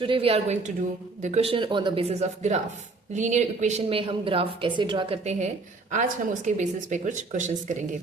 Today we are going to do the question on the basis of graph. Linear equation में हम graph कैसे draw करते हैं, आज हम उसके बेसिस पे कुछ क्वेश्चंस करेंगे.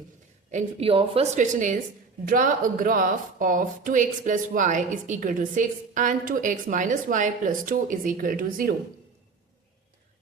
And your first question is draw a graph of 2x plus y is equal to 6 and 2x minus y plus 2 is equal to 0.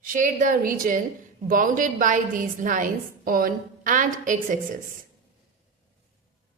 Shade the region bounded by these lines on and x-axis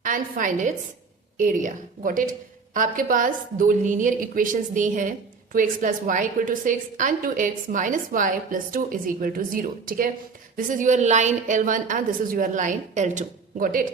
and find its area. Got it? आपके पास दो linear equations दी हैं, 2x plus y equal to 6 and 2x minus y plus 2 is equal to 0. ठीक है, this is your line L1 and this is your line L2. Got it?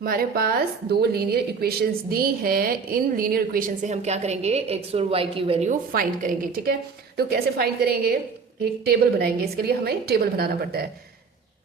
हमारे पास दो linear equations दी हैं. In linear equation से हम क्या करेंगे, x और y की वैल्यू फाइंड करेंगे. ठीक है, तो कैसे फाइंड करेंगे, एक टेबल बनाएंगे. इसके लिए हमें टेबल बनाना पड़ता है.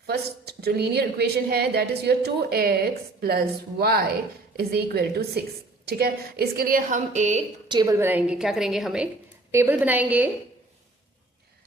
फर्स्ट जो लीनियर इक्वेशन है that is your 2x plus y is equal to 6. ठीक है, इसके लिए हम एक टेबल बनाएंगे. क्या करेंगे, हम एक टेबल बनाएंगे.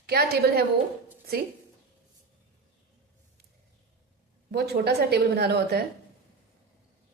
क्या टेबल है वो, सी बहुत छोटा सा टेबल बनाना होता है.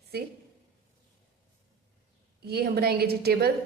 सी ये हम बनाएंगे जी टेबल,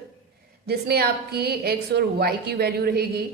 जिसमें आपकी x और y की वैल्यू रहेगी.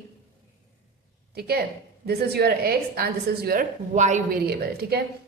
ठीक है, this is your x and this is your y variable. ठीक है,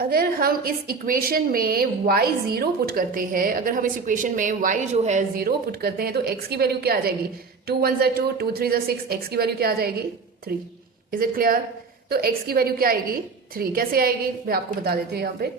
अगर हम इस इक्वेशन में y 0 पुट करते हैं, अगर हम इस इक्वेशन में y जो है 0 पुट करते हैं तो x की वैल्यू क्या आ जाएगी, 2 1 2 2 3 6, x की वैल्यू क्या आ जाएगी 3. Is it clear? तो x की वैल्यू क्या आएगी 3. कैसे आएगी मैं आपको बता देती हूँ. यहाँ पे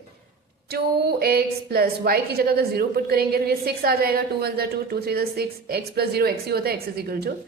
2x plus y की जगह अगर 0 पुट करेंगे तो ये 6 आ जाएगा. 2 1 2 2 3 6, x plus 0 x ही होता है, x is equal to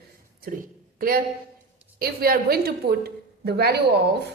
3. Clear? If we are going to put the value of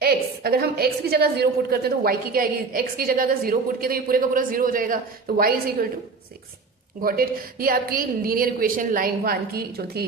x, अगर हम x की जगह 0 पुट करते हैं तो y की क्या आएगी, x की जगह अगर 0 पुट किया तो ये पूरे का पूरा 0 हो जाएगा. तो y is equal to 6. Got it? ये आपकी लीनियर इक्वेशन लाइन 1 की जो थी,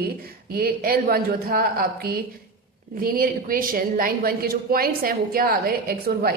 ये L1 जो था आपकी लीनियर इक्वेशन लाइन 1 के जो पॉइंट्स हैं वो क्या आ गए, x और y.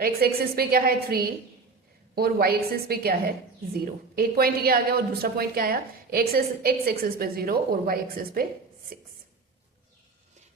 x एक्सिस पे क्या है 3 और y एक्सिस पे क्या है 0. एक पॉइंट ये आ गया और दूसरा पॉइंट क्या आया, x एक्सिस पे 0 और y एक्सिस पे 6.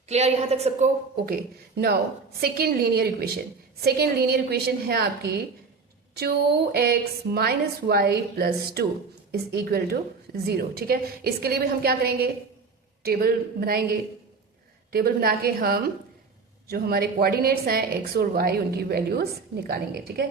क्लियर यहां तक सबको? Okay, now second linear equation. Second linear equation है आपकी 2x minus y plus 2 is equal to 0. ठीक है, इसके लिए भी हम क्या करेंगे, टेबल बनाएंगे. टेबल बना के हम जो हमारे कोऑर्डिनेट्स हैं x और y उनकी वैल्यूज निकालेंगे. ठीक है,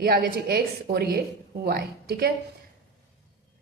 ये आगे जी x और ये y. ठीक है,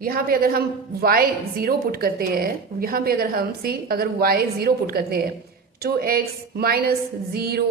यहाँ पे अगर हम y 0 पुट करते हैं, यहाँ पे अगर हम अगर y 0 पुट करते हैं, 2x minus 0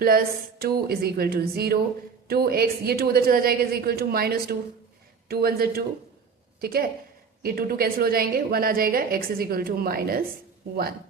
plus 2 is equal to 0. 2x ये 2 उधर चला जाएगा, is equal to minus 2. 2 1 2. ठीक है, ये 2 2 कैंसिल हो जाएंगे, 1 आ जाएगा, x is equal to minus 1.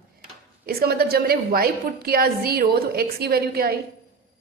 इसका मतलब जब मैंने y पुट किया 0 तो x की वैल्यू क्या आई,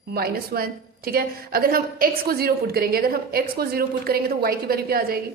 minus 1. ठीक है, अगर हम x को 0 पुट करेंगे, अगर हम x को 0 पुट करेंगे तो y की वैल्यू क्या आ जाएगी,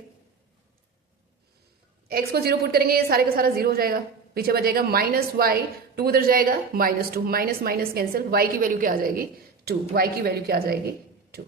x को 0 पुट करेंगे ये सारे का सारा 0 हो जाएगा, पीछे बचेगा माइनस y, 2 उधर जाएगा minus 2, minus minus cancel, y की वैल्यू क्या आ जाएगी 2. y की वैल्यू क्या आ जाएगी 2.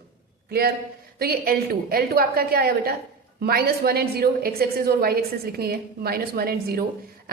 क्लियर? तो ये L2 आपका क्या आया बेटा, -1 and 0. x एक्सिस और y एक्सिस लिखनी है, -1 and 0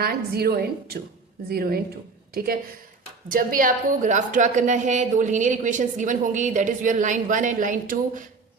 and 0 and 2, 0 and 2. ठीक है, जब भी आपको ग्राफ ड्रा करना है, दो लीनियर इक्वेशंस गिवन होंगी, that is your line 1 and line 2.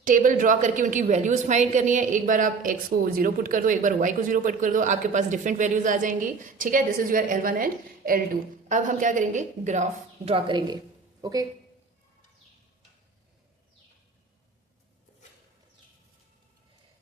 Table draw करके उनकी वैल्यूज फाइंड करनी है. एक बार आप x को 0 पुट कर दो, एक बार y को 0 पुट कर दो, आपके पास डिफरेंट वैल्यूज आ जाएंगी. ठीक है, this is your L1 and L2. अब हम क्या करेंगे, ग्राफ ड्रॉ करेंगे. ओके,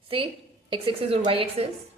सी x एक्सिस और y एक्सिस.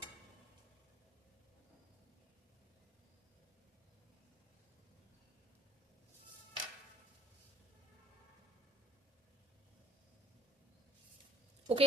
ओके,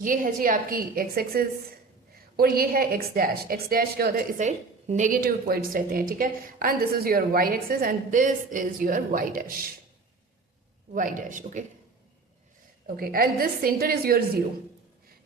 ये है जी आपकी x एक्सिस और ये है x डैश. x डैश क्या होता है, इस साइड नेगेटिव पॉइंट्स रहते हैं. ठीक है, and this is your y axis and this is your y dash. Okay okay, and this centre is your 0.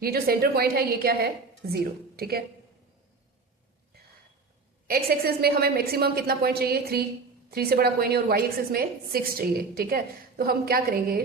ये जो सेंटर पॉइंट है ये क्या है 0. ठीक है, x एक्सिस में हमें मैक्सिमम कितना पॉइंट चाहिए, 3 से बड़ा कोई नहीं, और y एक्सिस में 6 चाहिए. ठीक है, तो हम क्या करेंगे,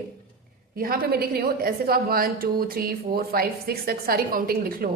यहाँ पे मैं लिख रही हूँ, ऐसे तो आप 1 2 3 4 5 6 तक सारी काउंटिंग लिख लो.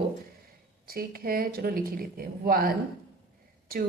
ठीक है, चलो लिख ही लेते हैं. 1 2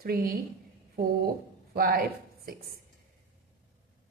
3 4 5 6.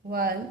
1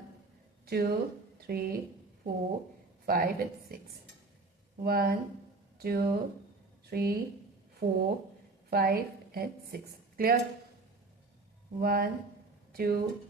2 3 4 5 and 6. 1 2 3 4 5 and 6. Clear? 1 2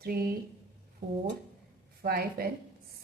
3 4 5 and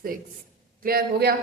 6. Clear हो गया?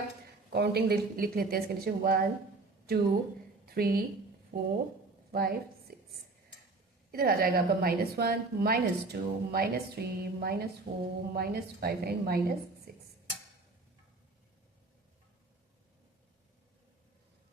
काउंटिंग लिख लेते हैं इसके नीचे 1 2 3 4 5 6. इधर आ जाएगा आपका -1 -2 -3 -4 -5 एंड -6.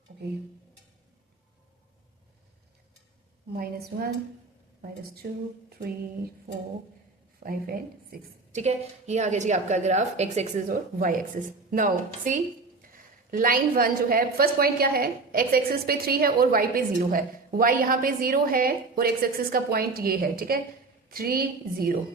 Okay, -1 -2 3 4 5 and 6. ठीक है, ये आ गया जी आपका ग्राफ एक्स एक्सिस और Y axis. Now see line 1 जो है, फर्स्ट पॉइंट क्या है, एक्स एक्सिस पे 3 है और वाई पे 0 है. वाई यहाँ पे 0 है और एक्स एक्सिस का पॉइंट ये है. ठीक है, 3 0.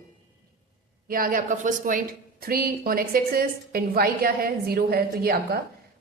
ये आ गया आपका first point. 3 on X axis and Y क्या है, 0 है, तो ये आपका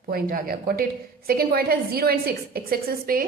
पॉइंट आ गया. Got it? सेकेंड पॉइंट है 0 एंड 6. एक्स एक्सिस पे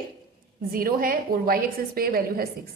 0 है और वाई एक्सिस पे वैल्यू है 6.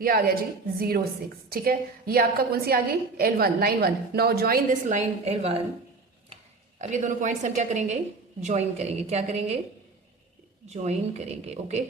ये आ गया जी 0 6. ठीक है, ये आपका कौन सी आ गई, L1, line 1. Now join this line L1. अब ये दोनों पॉइंट्स हम क्या करेंगे, ज्वाइन करेंगे. क्या करेंगे, ज्वाइन करेंगे. ओके,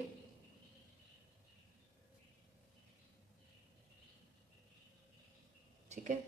ठीक है,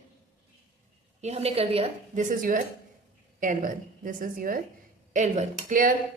ये हमने कर दिया. This is your L1, this is your L1. Clear?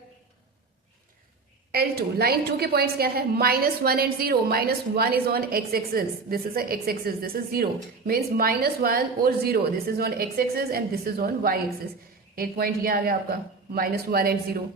L2, line 2 के पॉइंट्स क्या है, -1 and 0. -1 is on X axis, this is X axis, this is 0. Means -1 और 0, this is on X axis and this is on Y axis. एक point ये आ गया आपका -1 and 0.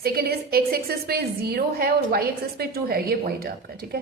Second is X axis पे 0 है और वाई एक्सिस पे 2 है. ये पॉइंट है आपका. ठीक है,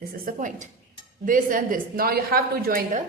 this is the point, this and this. Now you have to join the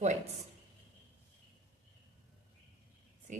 points. See,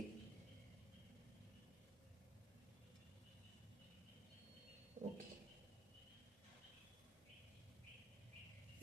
okay,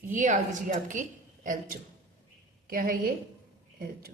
ये आ गई जी आपकी L2. क्या है ये, L2.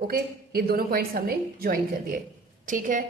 ओके, ये दोनों पॉइंट्स हमने ज्वाइन कर दिए. ठीक है,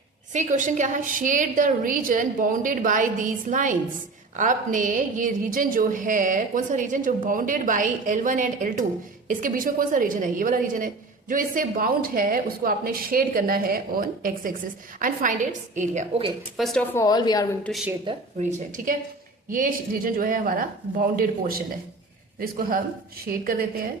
सी क्वेश्चन क्या है, shade the region bounded by these lines. आपने ये रीजन जो है, कौन सा रीजन, जो bounded by L1 and L2, इसके बीच में कौन सा रीजन है, ये वाला रीजन है. जो इससे बाउंड है उसको आपने शेड करना है on X axis and find its area. Okay, first of all we are going to shade the region. ठीक है, ये रीजन जो है हमारा बाउंडेड पोर्शन है, तो इसको हम शेड कर देते हैं.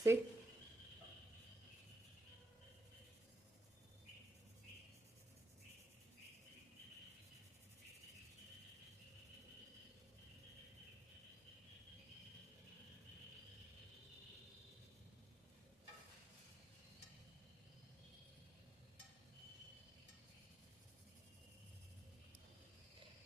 See?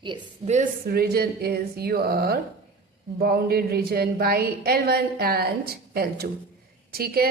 Yes, this region is your bounded region by L1 and L2. ठीक है,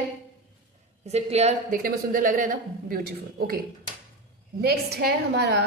इज इट क्लियर? देखने में सुंदर लग रहा है ना, ब्यूटीफुल. ओके, नेक्स्ट है हमारा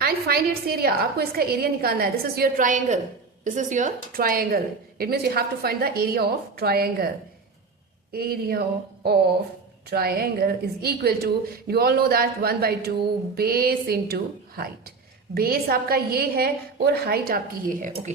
एंड फाइंड इट्स एरिया. आपको इसका एरिया निकालना है. This is your triangle, this is your triangle. It means you have to find the area of triangle. Area of triangle is equal to, you all know that 1/2 base into height. Base आपका ये है और height आपकी ये है. Okay,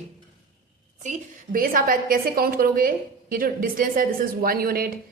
सी, base आप कैसे count करोगे, ये जो डिस्टेंस है दिस इज 1 यूनिट.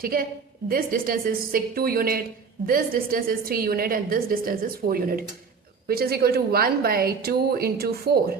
ठीक है, this distance is 2 unit, this distance is 3 unit and this distance is 4 unit, which is equal to 1/2 into 4.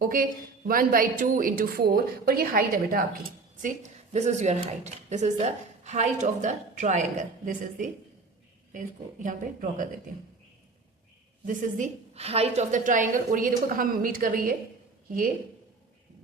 Okay, 1/2 into 4. और ये हाइट है बेटा आपकी. See, this is your height, this is the height of the triangle. This is the, मैं इसको यहाँ पे draw कर देती हूँ. This is the height of the triangle. और ये देखो कहाँ मीट कर रही है, ये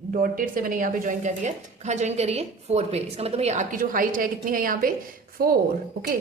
डॉटेड से मैंने यहाँ पे ज्वाइन कर दिया. कहाँ ज्वाइन कर रही है, 4 पे. इसका मतलब ये आपकी जो हाइट है कितनी है यहाँ पे, 4. Okay,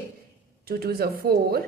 2 2s are 4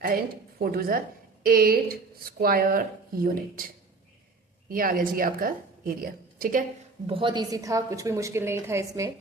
and 4 2s are 8 square unit. ये आ गया जी आपका एरिया. ठीक है, बहुत ईजी था, कुछ भी मुश्किल नहीं था इसमें.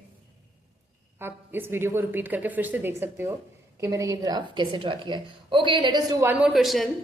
आप इस वीडियो को रिपीट करके फिर से देख सकते हो कि मैंने ये ग्राफ कैसे ड्रा किया है. Okay, let us do one more question.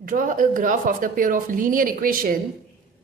Draw a graph of the pair of linear equation.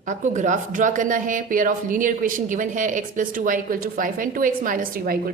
आपको ग्राफ ड्रॉ करना है. Pair of linear equation given है x + 2y = 5 and 2x - 3y =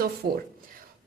-4.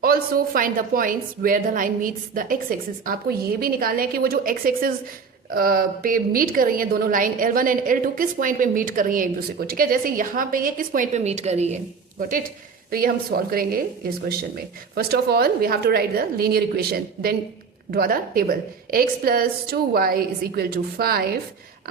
Also find the points where the line meets the x axis. आपको ये भी निकालना है कि वो जो x एक्सिस पे मीट कर रही हैं दोनों लाइन L1 एंड L2 किस पॉइंट पे मीट कर रही हैं एक दूसरे को, ठीक है। जैसे यहाँ पे ये किस पॉइंट पे मीट कर रही है, गॉट इट। तो ये हम सॉल्व करेंगे इस क्वेश्चन में। First of all we have to write the linear equation, then draw the table. X plus 2y is equal to 5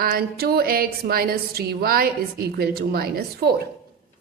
and 2x minus 3y is equal to minus 4.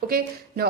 Okay, now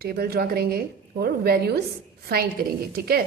table draw करेंगे और values find करेंगे, ठीक है।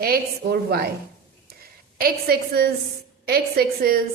x और y, x axis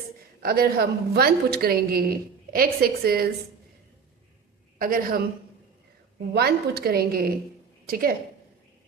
अगर हम 1 put करेंगे, x axis अगर हम 1 पुट करेंगे, ठीक है,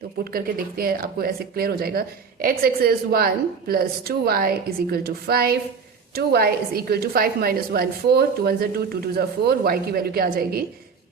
तो पुट करके देखते हैं, आपको ऐसे क्लियर हो जाएगा। x axis 1 plus 2y is equal to 5, 2y is equal to 5 minus 1 4, 2 1 ज़ा 2, 2 2 ज़ा 4, y की वैल्यू क्या आ जाएगी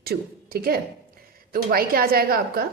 2, ठीक है। तो y क्या आ जाएगा आपका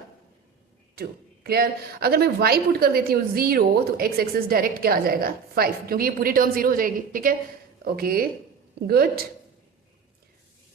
2, क्लियर। अगर मैं y पुट कर देती हूँ 0 तो x एक्सिस डायरेक्ट क्या आ जाएगा 5, क्योंकि ये पूरी टर्म 0 हो जाएगी, ठीक है। ओके गुड,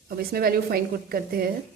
अब इसमें वैल्यू फाइंड पुट करते हैं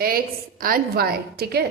x एंड y, ठीक है।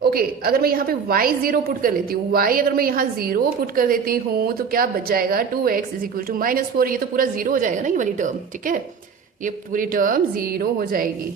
ओके, अगर मैं यहाँ पे y 0 पुट कर लेती हूँ, y अगर मैं यहाँ 0 पुट कर देती हूँ तो क्या बच जाएगा 2x is equal to minus 4, ये तो पूरा 0 हो जाएगा ना ये वाली टर्म, ठीक है। ये पूरी टर्म 0 हो जाएगी।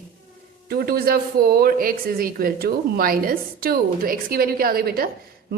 2 2 ज़ा 4, x is equal to minus 2, तो x की वैल्यू क्या आ गई बेटा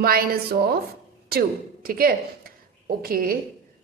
माइनस ऑफ 2, ठीक है। ओके,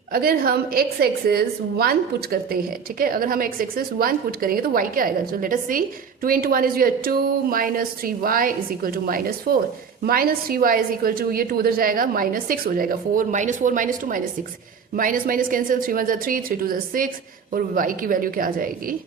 अगर हम x एक्सिस 1 पुट करते हैं, ठीक है, अगर हम x एक्सिस 1 पुट करेंगे तो y क्या आएगा। So let us see 2 into 1 is your 2 minus 3y is equal to minus 4, minus 3y is equal to ये 2 उधर जाएगा माइनस 6 हो जाएगा, 4 minus 4 minus 2 minus 6, minus minus cancel, 3 1 ज़ा 3, 3 2 ज़ा 6 और y की वैल्यू क्या आ जाएगी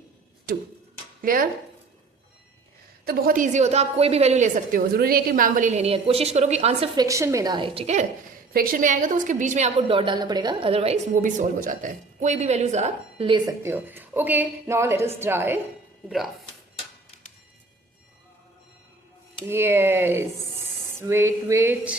2, क्लियर। तो बहुत ईजी होता है, आप कोई भी वैल्यू ले सकते हो, जरूरी है कि मैम वाली लेनी है। कोशिश करो कि आंसर फ्रैक्शन में ना आए, ठीक है। फ्रैक्शन में आएगा तो उसके बीच में आपको डॉट डालना पड़ेगा, अदरवाइज वो भी सॉल्व हो जाता है। कोई भी वैल्यूज आप ले सकते हो। Okay, now let us try graph. Yes, wait,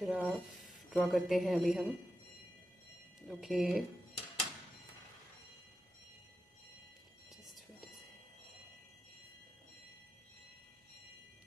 graph draw करते हैं अभी हम। ओके,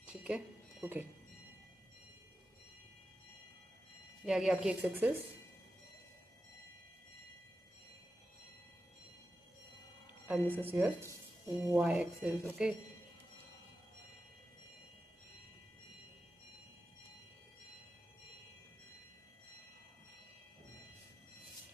ठीक है। ओके, ये आ गई आपकी X axis, and this is your Y axis. Okay,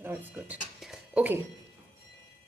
it's good. Okay,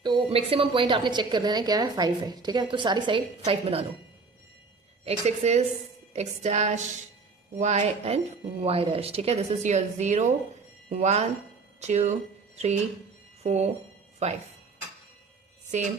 तो मैक्सिमम पॉइंट आपने चेक कर लेना है, क्या है 5 है, ठीक है। तो सारी साइड 5 बना लो, x axis, x dash, y and y dash, ठीक है। This is your 0 1 2 3 4 5, same.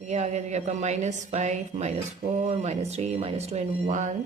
ये आ गया आपका minus 5 minus 4 minus 3 minus 2 and 1।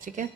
ठीक है,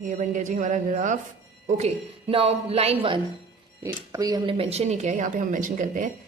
ये बन गया जी हमारा ग्राफ। ओके, नाउ लाइन 1, अभी हमने मेंशन नहीं किया, यहाँ पे हम मेंशन करते हैं।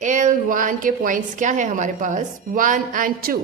L1 के पॉइंट्स क्या है हमारे पास 1 एंड 2,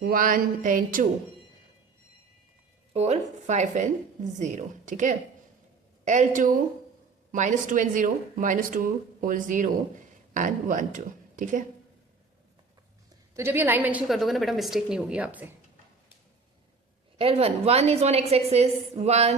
1 एंड 2 और 5 एंड 0, ठीक है। L2 माइनस 2 एंड 0, माइनस 2 और 0 एंड 1 2, ठीक है। तो जब ये लाइन मेंशन कर दोगे ना बेटा, मिस्टेक नहीं होगी आपसे। L1, 1 is on x-axis, 1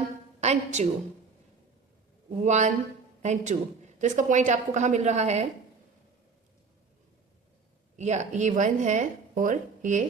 and 2, 1 and 2, तो इसका पॉइंट आपको कहाँ मिल रहा है, या ये 1 है और ये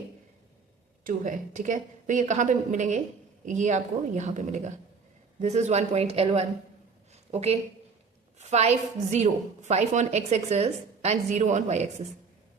2 है, ठीक है। तो ये कहाँ पे मिलेंगे, ये आपको यहाँ पे मिलेगा। This is 1 point L1। Okay, 5 0, 5 on x-axis and 0 on y-axis,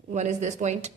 1 is this point,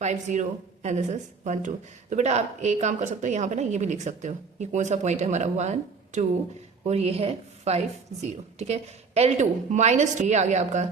5 0 and this is 1 2। तो बेटा आप एक काम कर सकते हो, यहाँ पे ना ये भी लिख सकते हो, ये कौन सा पॉइंट है हमारा 1 2 और ये है 5 0, ठीक है। L2 माइनस 2, ये आ गया आपका,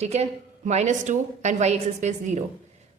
ठीक है, माइनस 2 एंड y एक्सिस पे 0,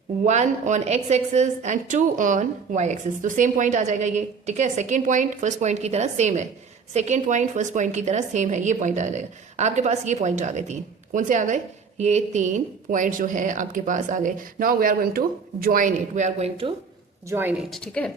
1 on x axis and 2 on y axis, तो सेम पॉइंट आ जाएगा ये, ठीक है। सेकेंड पॉइंट फर्स्ट पॉइंट की तरह सेम है, सेकेंड पॉइंट फर्स्ट पॉइंट की तरह सेम है, ये पॉइंट आ जाएगा। आपके पास ये पॉइंट आ गए 3, कौन से आ गए, ये 3 पॉइंट जो है आपके पास आ गए. Now we are going to join it. We are going to join it. ठीक है,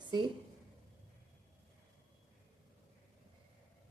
सी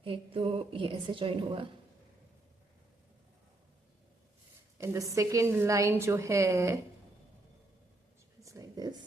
एक तो ये ऐसे ज्वाइन हुआ, एंड द सेकेंड लाइन जो है लाइक दिस.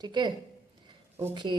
ठीक है, okay,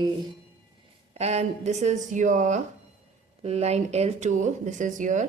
and this is your line L2, this is your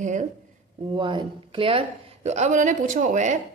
L1. Clear? तो अब उन्होंने पूछा हुआ है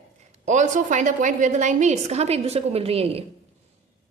also find the point where the line meets. कहाँ पे एक दूसरे को मिल रही है ये?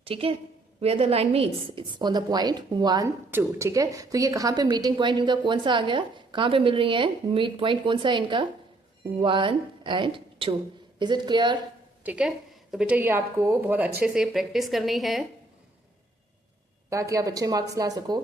ठीक है, where the line meets, it's on the point 1 2. ठीक है, तो ये कहाँ पे मीटिंग पॉइंट इनका कौन सा आ गया? कहाँ पे मिल रही है? मीट पॉइंट कौन सा है इनका? 1 and 2. Is it clear? ठीक है, तो बेटा ये आपको बहुत अच्छे से प्रैक्टिस करनी है ताकि आप अच्छे मार्क्स ला सको.